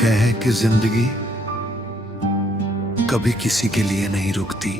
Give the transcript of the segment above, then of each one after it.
कहे कि जिंदगी कभी किसी के लिए नहीं रुकती।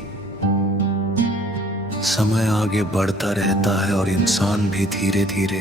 समय आगे बढ़ता रहता है और इंसान भी धीरे धीरे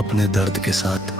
अपने दर्द के साथ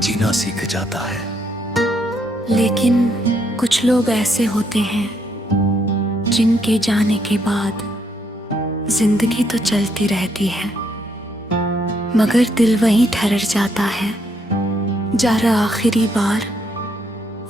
जीना सीख जाता है। लेकिन कुछ लोग ऐसे होते हैं जिनके जाने के बाद जिंदगी तो चलती रहती है, मगर दिल वहीं ठहर जाता है जहाँ आखिरी बार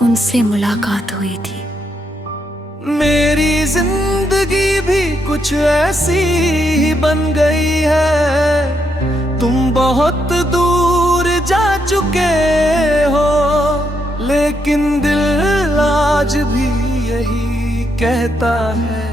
उनसे मुलाकात हुई थी। मेरी जिंदगी भी कुछ ऐसी ही बन गई है। तुम बहुत दूर जा चुके हो, लेकिन दिल आज भी यही कहता है,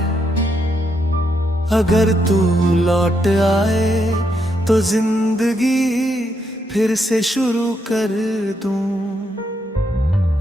अगर तू लौट आए तो जिंदगी फिर से शुरू कर दूं।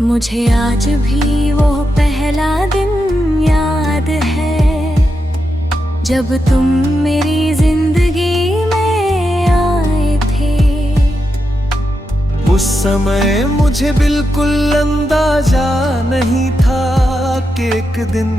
मुझे आज भी वो पहला दिन याद है जब तुम मेरी जिंदगी में आए थे। उस समय मुझे बिल्कुल अंदाजा नहीं था कि एक दिन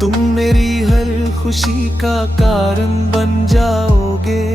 तुम मेरी हर खुशी का कारण बन जाओगे।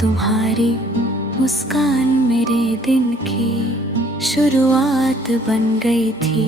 तुम्हारी मुस्कान मेरे दिन की शुरुआत बन गई थी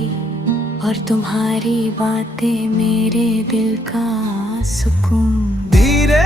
और तुम्हारी बातें मेरे दिल का सुकून। धीरे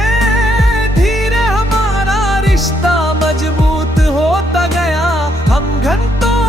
धीरे हमारा रिश्ता मजबूत होता गया। हम घंटों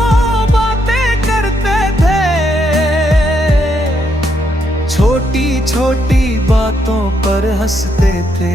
बातें करते थे, छोटी छोटी बातों पर हंसते थे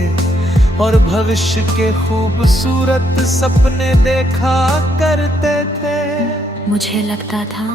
और भविष्य के खूबसूरत सपने देखा करते थे। मुझे लगता था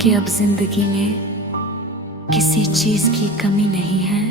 कि अब जिंदगी में किसी चीज की कमी नहीं है,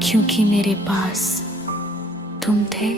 क्योंकि मेरे पास तुम थे।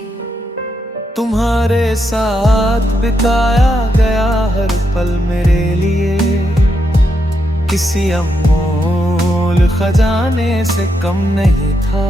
तुम्हारे साथ बिताया गया हर पल मेरे लिए किसी अनमोल खजाने से कम नहीं था।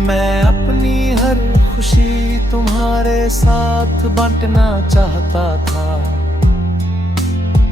मैं अपनी हर खुशी तुम्हारे साथ बांटना चाहता था।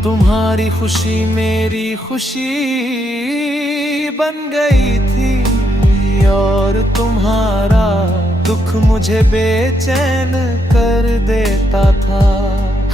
तुम्हारी खुशी मेरी खुशी बन गई थी और तुम्हारा दुख मुझे बेचैन कर देता था।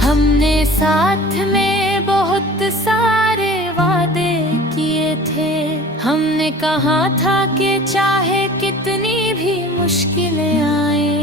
हमने साथ में बहुत सारे वादे किए थे। हमने कहा था कि चाहे कितनी भी मुश्किलें आए,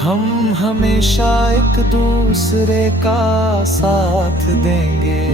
हम हमेशा एक दूसरे का साथ देंगे।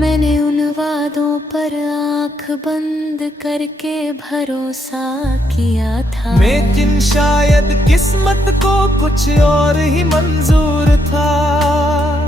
मैंने उन वादों पर आंख बंद करके भरोसा किया था, लेकिन शायद किस्मत को कुछ और ही मंजूर था।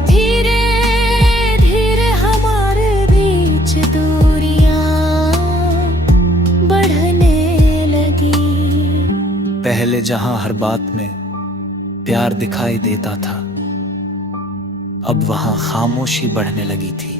धीरे धीरे हमारे बीच दूरियां बढ़ने लगी। पहले जहां हर बात में प्यार दिखाई देता था, अब वहां खामोशी बढ़ने लगी थी।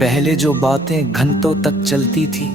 पहले जो बातें घंटों तक चलती थी,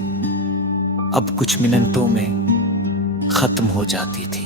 अब कुछ मिनटों में खत्म हो जाती थी।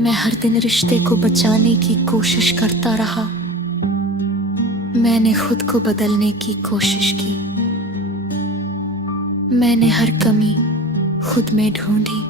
मैं हर दिन रिश्ते को बचाने की कोशिश करता रहा। मैंने खुद को बदलने की कोशिश की। मैंने हर कमी खुद में ढूंढी,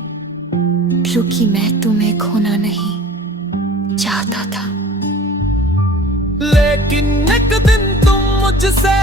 क्योंकि मैं तुम्हें खोना नहीं चाहता था। लेकिन एक दिन तुम मुझसे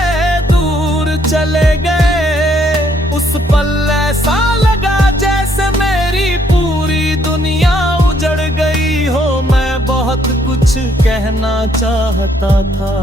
दूर चले गए। उस पल ऐसा लगा जैसे मेरी पूरी दुनिया उजड़ गई हो। मैं बहुत कुछ कहना चाहता था,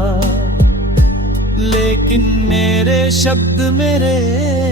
लेकिन मेरे शब्द मेरे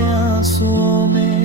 आंसुओं में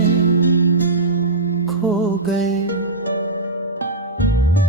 खो गए।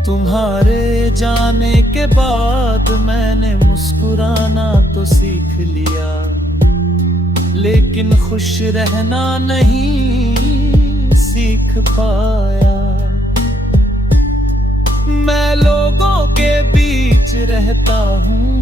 तुम्हारे जाने के बाद मैंने मुस्कुराना तो सीख लिया, लेकिन खुश रहना नहीं सीख पाया। मैं लोगों के बीच रहता हूँ,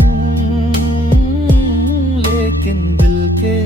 लेकिन दिल के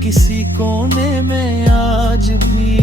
किसी कोने में आज भी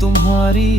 तुम्हारी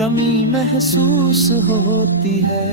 कमी महसूस होती है।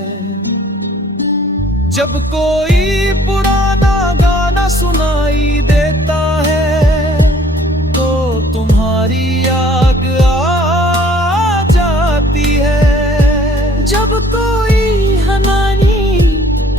जब कोई पुराना गाना सुनाई देता है तो तुम्हारी याद आ जाती है। जब कोई हमारी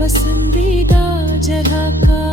पसंदीदा जगह का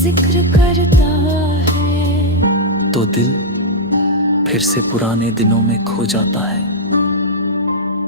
जिक्र करता है तो दिल फिर से पुराने दिनों में खो जाता है।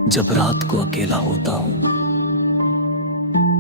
जब रात को अकेला होता हूं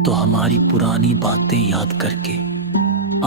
तो हमारी पुरानी बातें याद करके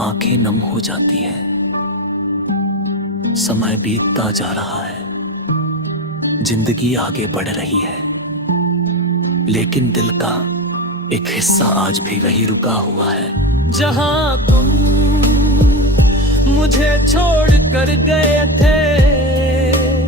आंखें नम हो जाती हैं। समय बीतता जा रहा है, जिंदगी आगे बढ़ रही है, लेकिन दिल का एक हिस्सा आज भी वही रुका हुआ है। जहां तुम मुझे छोड़ कर गए थे,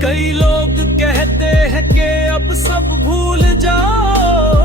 कई लोग कहते हैं कि अब सब भूल जाओ,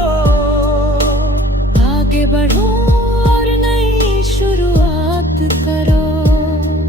आगे बढ़ो और नई शुरुआत करो।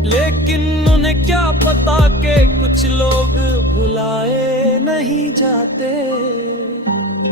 लेकिन उन्हें क्या पता कि कुछ लोग भुलाए नहीं जाते।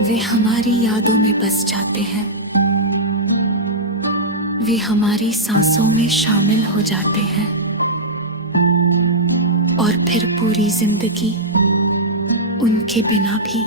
वे हमारी यादों में बस जाते हैं, वे हमारी सांसों में शामिल हो जाते हैं और फिर पूरी जिंदगी उनके बिना भी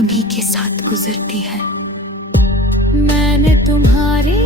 उन्हीं के साथ गुजरती है। मैंने तुम्हारे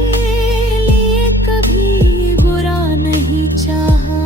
लिए कभी बुरा नहीं चाहा,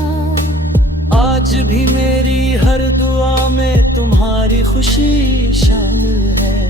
आज भी मेरी हर दुआ में तुम्हारी खुशी शामिल है,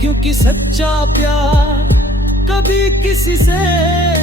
क्योंकि सच्चा प्यार कभी किसी से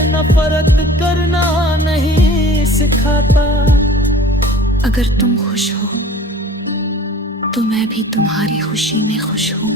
नफरत करना नहीं सिखाता। अगर तुम खुश हो तो मैं भी तुम्हारी खुशी में खुश हूं,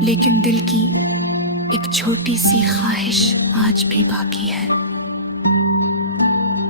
लेकिन दिल की एक छोटी सी ख्वाहिश आज भी बाकी है।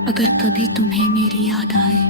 अगर कभी तुम्हें मेरी याद आए,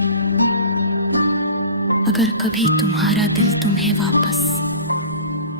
अगर कभी तुम्हारा दिल तुम्हें वापस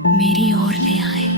मेरी ओर ले आए,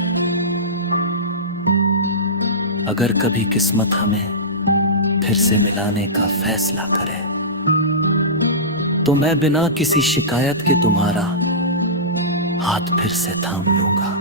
अगर कभी किस्मत हमें फिर से मिलाने का फैसला करे, तो मैं बिना किसी शिकायत के तुम्हारा हाथ फिर से थाम लूंगा।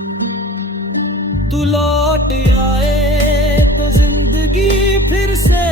तू लौट आए तो जिंदगी फिर से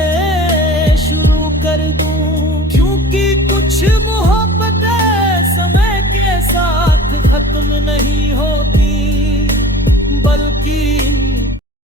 शुरू कर दूं, क्योंकि कुछ मोहब्बतें समय के साथ खत्म नहीं होती, बल्कि